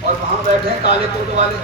اور وہاں بیٹھے کالے کوٹ والے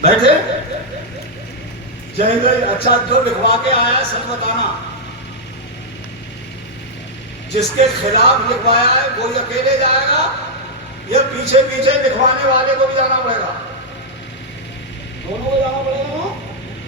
بیٹھے جائیں گے. اچھا جو لکھوا کے آیا ہے سچ بتانا, جس کے خلاف لکھوایا ہے وہی اکیلے جائے گا یا پیچھے پیچھے لکھوانے والے کو بھی جانا پڑے گا؟ دونوں کو جانا پڑے گا نا.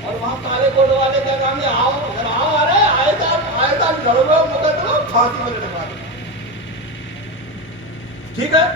اور وہاں کالے کوٹ والے کیا کہیں گے, آؤ ادھر آؤ, ارے آئے تھا لڑو مقدمہ پھانسی میں لٹکوا دیں. ٹھیک ہے.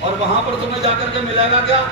اور وہاں پر تمہیں جا کر کے ملے گا کیا؟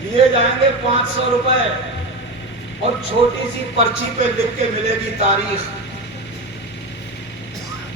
لیے جائیں گے 500 روپے اور چھوٹی سی پرچی پہ لکھ کے ملے گی تاریخ.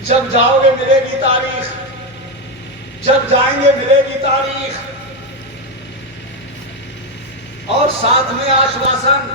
جب جاؤ گے ملے گی تاریخ, جب جائیں گے ملے گی تاریخ, اور ساتھ میں آشواسن,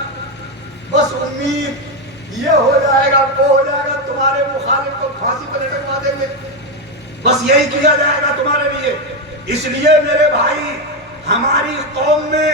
بس امید یہ ہو جائے گا وہ ہو جائے گا, تمہارے مخالف کو پھانسی پر لٹکوا دیں گے, بس یہی کیا جائے گا تمہارے لیے. اس لیے میرے بھائی ہماری قوم میں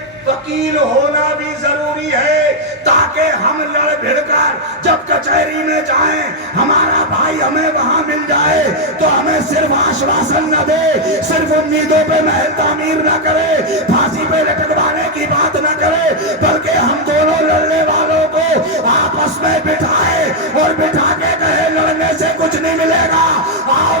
وکیل ہونا بھی ضروری ہے, تاکہ ہم لڑ بھڑ کر جب کچہری میں جائیں ہمارا بھائی ہمیں وہاں مل جائے تو ہمیں صرف آشواسن نہ دے, صرف امیدوں پہ محل تعمیر نہ کرے, پھانسی پہ لٹکوانے کی بات نہ کرے, بلکہ ہم دونوں لڑنے والوں کو آپس میں بٹھائے اور بٹھا کے کہے لڑنے سے کچھ نہیں ملے گا, آؤ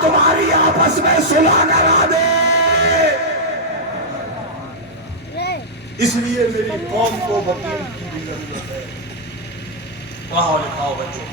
تمہاری آپس میں صلح کرا دے. اس لیے میری قوم کو وکیل کی بھی ضرورت ہے. پڑھاؤ لکھاؤ بچوں,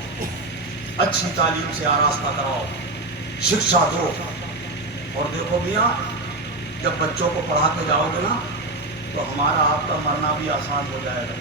اچھی تعلیم سے آراستہ کراؤ, شکشا دو. اور دیکھو میاں, جب بچوں کو پڑھا کے جاؤ گے نا تو ہمارا آپ کا مرنا بھی آسان ہو جائے گا.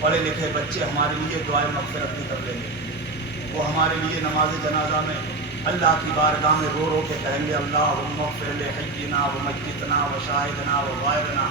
پڑھے لکھے بچے ہمارے لیے دعائے مغفرت بھی کر لیں گے. وہ ہمارے لیے نماز جنازہ میں اللہ کی بارگاہ میں رو رو کے کہیں گے اللہم اغفر لحینا ومیتنا وشاہدنا وغائبنا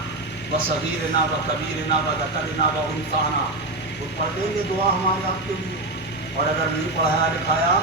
وصغیرنا وکبیرنا وذکرنا وانثانا. وہ پڑھ دیں گے دعا ہمارے آپ کے لیے. اور اگر نہیں پڑھایا لکھایا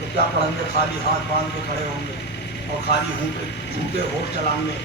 تو کیا پڑھیں گے؟ خالی ہاتھ باندھ کے کھڑے ہوں گے اور خالی جھوٹے ہوٹ چلائیں گے.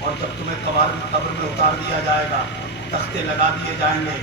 اور جب تمہیں قبر میں اتار دیا جائے گا, تختے لگا دیے جائیں گے,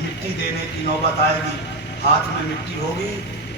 مٹی دینے کی نوبت آئے گی, ہاتھ میں مٹی ہوگی,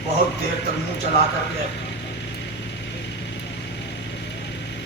بہت دیر تک منہ چلا کر کے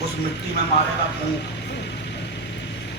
اس مٹی میں مارے گا پھونک,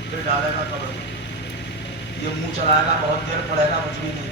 پھر ڈالے گا قبر میں. یہ منہ چلائے گا, بہت دیر پڑے گا, کچھ بھی نہیں,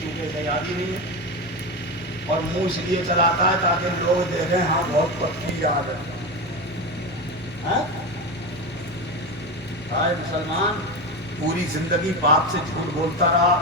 کیونکہ اسے یاد ہی نہیں ہے. اور منہ اس لیے چلاتا ہے تاکہ لوگ دیکھیں ہاں بہت پکی یاد ہے. مسلمان پوری زندگی باپ سے جھوٹ بولتا رہا,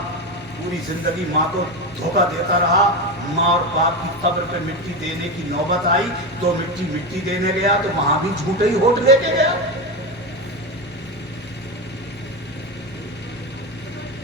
پوری زندگی ماں کو دھوکہ دیتا رہا, ماں اور باپ کی قبر پہ مٹی دینے کی نوبت آئی تو مٹی دینے گیا تو وہاں بھی جھوٹے ہی ہوٹ لے کے گیا.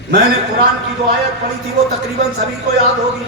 میں نے قرآن کی جو آیت پڑھی تھی وہ تقریباً سبھی کو یاد ہوگی,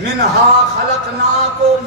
منہا خلقناکم.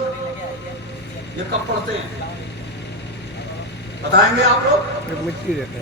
یہ کب پڑھتے ہیں بتائیں گے آپ لوگ؟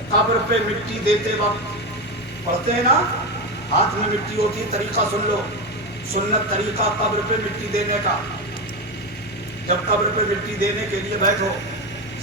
قبر پہ مٹی دیتے وقت پڑھتے ہیں نا, ہاتھ میں مٹی ہوتی ہے. طریقہ سن لو, سنت طریقہ قبر پہ مٹی دینے کا. جب قبر پہ مٹی دینے کے لیے بیٹھو,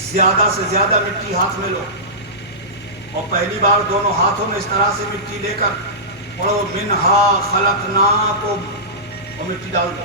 زیادہ سے زیادہ مٹی ہاتھ میں لو, اور پہلی بار دونوں ہاتھوں میں اس طرح سے مٹی لے کر پڑھو منہا خلقناکم, اور مٹی ڈال دو.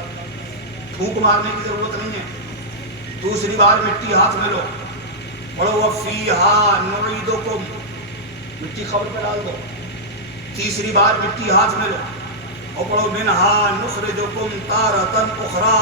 پھونک مارنے کی ضرورت نہیں ہے. دوسری بار مٹی ہاتھ میں لو, پڑھو وفیہا نعیدکم, مٹی قبر پہ ڈال دو. تیسری بار مٹی ہاتھ میں لو اور پڑھو منہا نخرجکم تارۃ اخری,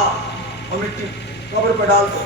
اور مٹی قبر پہ ڈال دو.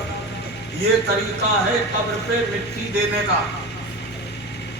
یہ طریقہ ہے قبر پہ مٹی دینے کا.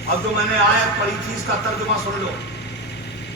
اب جو میں نے آیت پڑھی تھی اس کا ترجمہ سن لو,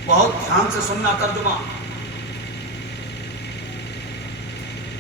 بہت دھیان سے سننا ترجمہ.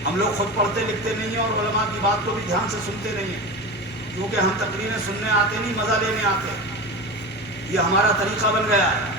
ہم لوگ خود پڑھتے لکھتے نہیں ہیں اور علماء کی بات کو بھی دھیان سے سنتے نہیں ہیں, کیونکہ ہم تقریریں سننے آتے نہیں, مزہ لینے آتے. یہ ہمارا طریقہ بن گیا ہے.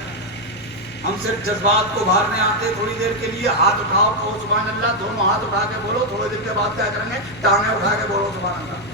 ہم صرف جذبات کو بھارنے آتے, تھوڑی دیر کے لیے ہاتھ اٹھاؤ کہو سبحان اللہ, دونوں ہاتھ اٹھا کے بولو, تھوڑی دیر کے بعد کیا کریں گے, ٹانگیں اٹھا کے بولو سبحان اللہ.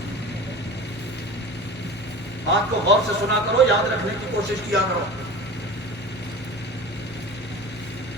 بات کو غور سے سنا کرو, یاد رکھنے کی کوشش کیا کرو.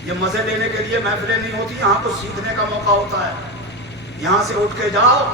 یہ مزے لینے کے لیے محفلیں نہیں ہوتی, یہاں کو سیکھنے کا موقع ہوتا ہے. یہاں سے اٹھ کے جاؤ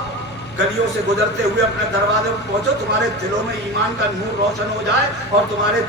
گلیوں سے گزرتے ہوئے اپنے دروازے پر پہنچو، تمہارے دلوں میں ایمان کا نور روشن ہو جائے اور تمہارے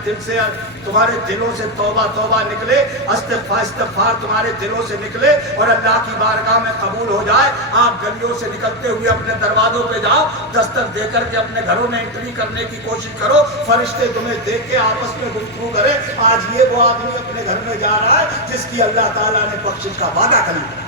دلوں سے توبہ توبہ نکلے، استغفار تمہارے دلوں سے نکلے اور اللہ کی بارگاہ میں قبول ہو جائے۔ آپ گلیوں سے نکلتے ہوئے اپنے دروازوں پہ جاؤ، دستک دے کر کے اپنے گھروں میں انٹری کرنے کی کوشش کرو، فرشتے تمہیں دیکھ کے آپس میں گفتگو کریں، آج یہ وہ آدمی اپنے گھر میں جا رہا ہے جس کی اللہ تعالیٰ نے بخشش کا وعدہ کیا۔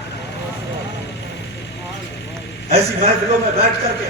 ایسی محفلوں میں بیٹھ کر کے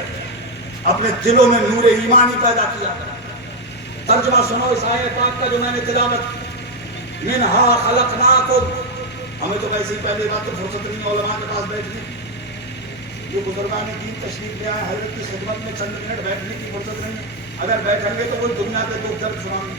اپنے دلوں میں نور ایمانی پیدا کیا۔ ترجمہ سنو اس آیت پاک کا جو میں نے تلاوت کی، منہا خلقناکم۔ ہمیں تو ویسے ہی پہلی بات تو فرصت نہیں علماء کے پاس بیٹھنے، جو بزرگان دین تشریف لے آئے حضرت کی خدمت میں چند منٹ بیٹھنے کی فرصت نہیں، اگر بیٹھیں گے تو کوئی دنیا کے دکھ درد سنائیں گے،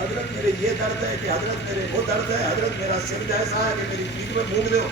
حضرت میرے یہ درد ہے کہ حضرت میرے وہ درد ہے، حضرت میرا سر جیسا ہے کہ میری پیٹھ میں بھوک دو،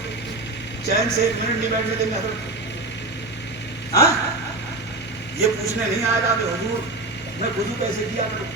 چین سے ایک منٹ نہیں بیٹھنے دیں گے حضرت۔ ہاں یہ پوچھنے نہیں آئے گا کہ حضور میں وضو کیسے کیا کروں،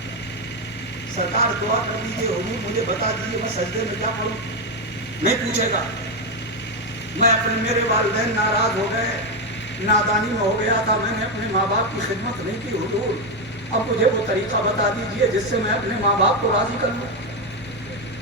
سرکار دعا کر لیجیے، حضور مجھے بتا دیجیے میں سجدے میں کیا پڑھوں، نہیں پوچھے گا۔ میں میرے والدین ناراض ہو گئے، نادانی میں ہو گیا تھا، میں نے اپنے ماں باپ کی خدمت نہیں کی، حضور اب مجھے وہ طریقہ بتا دیجیے جس سے میں اپنے ماں باپ کو راضی کر لوں،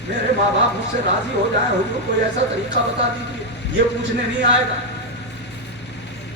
میرے ماں باپ مجھ سے راضی ہو جائیں، حضور کوئی ایسا طریقہ بتا دیجیے۔ یہ پوچھنے نہیں آئے گا،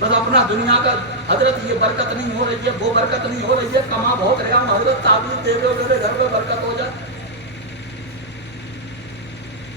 بس اپنا دنیا کا حضرت یہ برکت نہیں ہو رہی ہے، وہ برکت نہیں ہو رہی ہے، کما بہت رہا ہوں حضرت تعبیر دے دو میرے گھر میں برکت ہو جائے،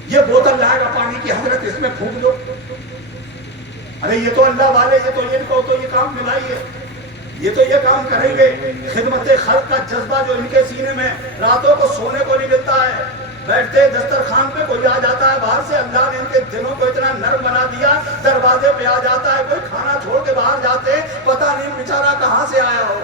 یہ بوتل لائے گا پانی کی حضرت اس میں پھونک دو، ارے یہ تو اللہ والے، یہ تو ان کو تو یہ کام ملائی ہے، یہ تو یہ کام کریں گے۔ خدمت خلق کا جذبہ جو ان کے سینے میں، راتوں کو سونے کو نہیں ملتا ہے، بیٹھتے دسترخوان پہ کوئی آ جاتا ہے باہر سے، اللہ نے ان کے دلوں کو اتنا نرم بنا دیا، دروازے پہ آ جاتا ہے کوئی، کھانا چھوڑ کے باہر جاتے پتہ نہیں بیچارہ کہاں سے آیا ہو۔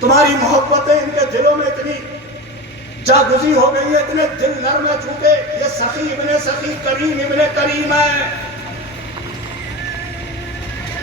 تمہاری محبتیں ان کے دلوں میں اتنی جاگزی ہو گئی ہے، اتنے دل نرم ہے، چونکہ یہ سخی ابن سخی، کریم ابن کریم ہے،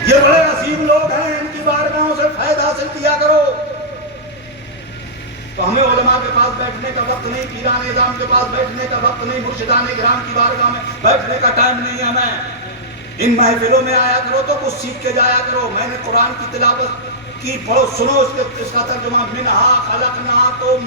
یہ بڑے عظیم لوگ ہیں، ان کی بارگاہوں سے فائدہ حاصل کیا کرو۔ تو ہمیں علماء کے پاس بیٹھنے کا وقت نہیں، پیران اعظام کے پاس بیٹھنے کا وقت نہیں، مرشدان کرام کی بارگاہ میں بیٹھنے کا ٹائم نہیں ہے ہمیں۔ ان محفلوں میں آیا کرو تو کچھ سیکھ کے جایا کرو۔ میں نے قرآن کی تلاوت کی، پڑھو سنو اس کا ترجمہ، منہا خلقناکم،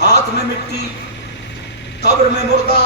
ہاتھ میں مٹی، قبر میں مردہ،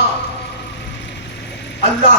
اللہ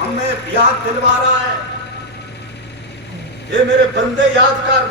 ہمیں یاد دلوا رہا ہے، اے میرے بندے یاد کر،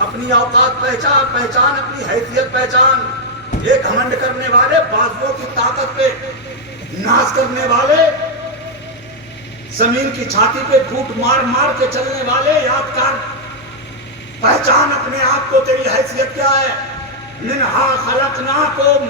اپنی اوقات پہچان، اپنی حیثیت پہچان۔ ایک گھمنڈ کرنے والے، بازوؤں کی طاقت پہ ناز کرنے والے، زمین کی چھاتی پہ گھوٹ مار مار کے چلنے والے، یاد کر، پہچان اپنے آپ کو، تیری حیثیت کیا ہے۔ منہا خلقناکم،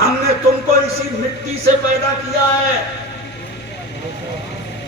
ہم نے تم کو اسی مٹی سے پیدا کیا ہے،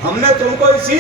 ہم نے تم کو اسی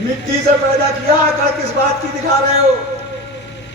مٹی سے پیدا کیا۔ عقل کس بات کی دکھا رہے ہو،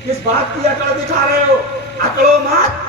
کس بات کی عقل دکھا رہے ہو، عقلو مات۔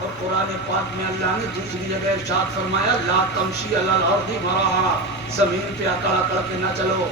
اور قرآن پاک میں اللہ نے دوسری جگہ ارشاد فرمایا، لا تمشی علی الارض مرحا، زمین پہ اکڑ اکڑ کے نہ چلو،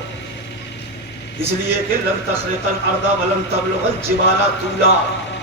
اس لیے کہ لن تخرق الارض ولن تبلغ الجبال طولا،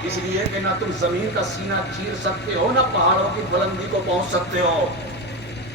اس لیے کہ نہ تم زمین کا سینہ چیر سکتے ہو، نہ پہاڑوں کی بلندی کو پہنچ سکتے ہو۔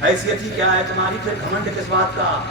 حیثیت ہی کیا ہے تمہاری، پھر گھمنڈ کس بات کا۔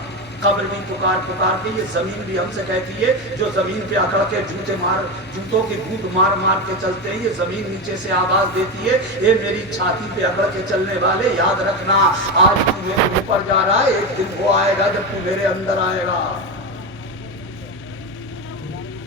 قبر بھی پکار پکار کے، یہ زمین بھی ہم سے کہتی ہے، جو زمین پہ اکڑ کے جوتوں کی گھوٹ مار مار کے چلتے ہیں، یہ زمین نیچے سے آواز دیتی ہے، اے میری چھاتی پہ اکڑ کے چلنے والے، یاد رکھنا آج تو میرے اوپر جا رہا ہے، ایک دن وہ آئے گا جب تو میرے اندر آئے گا،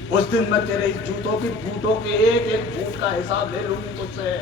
اس دن میں تیرے جوتوں کی گھوٹوں کے ایک ایک گھوٹ کا حساب لے لوں گی تجھ سے۔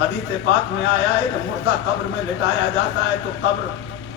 حدیث پاک میں آیا ہے کہ مردہ قبر میں لٹایا جاتا ہے تو قبر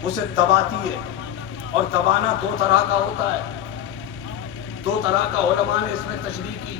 اسے دباتی ہے، اور دبانا دو طرح کا ہوتا ہے، دو طرح کا علماء نے اس میں تشریح کی،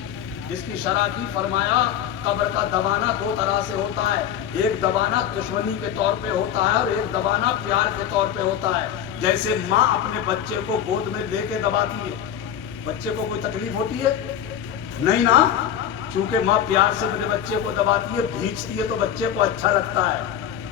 جس کی شرح کی، فرمایا قبر کا دبانا دو طرح سے ہوتا ہے، ایک دبانا دشمنی کے طور پہ ہوتا ہے اور ایک دبانا پیار کے طور پہ ہوتا ہے۔ جیسے ماں اپنے بچے کو گود میں لے کے دباتی ہے، بچے کو کوئی تکلیف ہوتی ہے نہیں نا، چونکہ ماں پیار سے اپنے بچے کو دباتی ہے، بھیجتی ہے تو بچے کو اچھا لگتا ہے،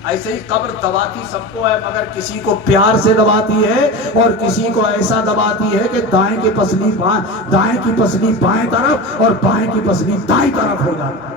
ایسے ہی قبر دباتی سب کو ہے، مگر کسی کو پیار سے دباتی ہے اور کسی کو ایسا دباتی ہے کہ دائیں کی پسلی بائیں طرف اور بائیں کی پسلی دائیں طرف ہو جاتی ہے۔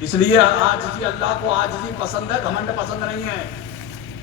اس لیے عاجزی، اللہ کو عاجزی پسند ہے، گھمنڈ پسند نہیں ہے۔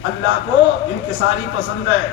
اللہ کو انکساری پسند ہے،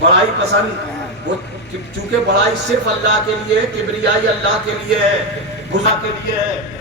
بڑائی پسند، وہ چونکہ بڑائی صرف اللہ کے لیے، کبریائی اللہ کے لیے ہے، بزا کے لیے ہے۔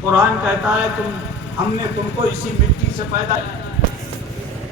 قرآن کہتا ہے ہم نے تم کو اسی مٹی سے پیدا کیا،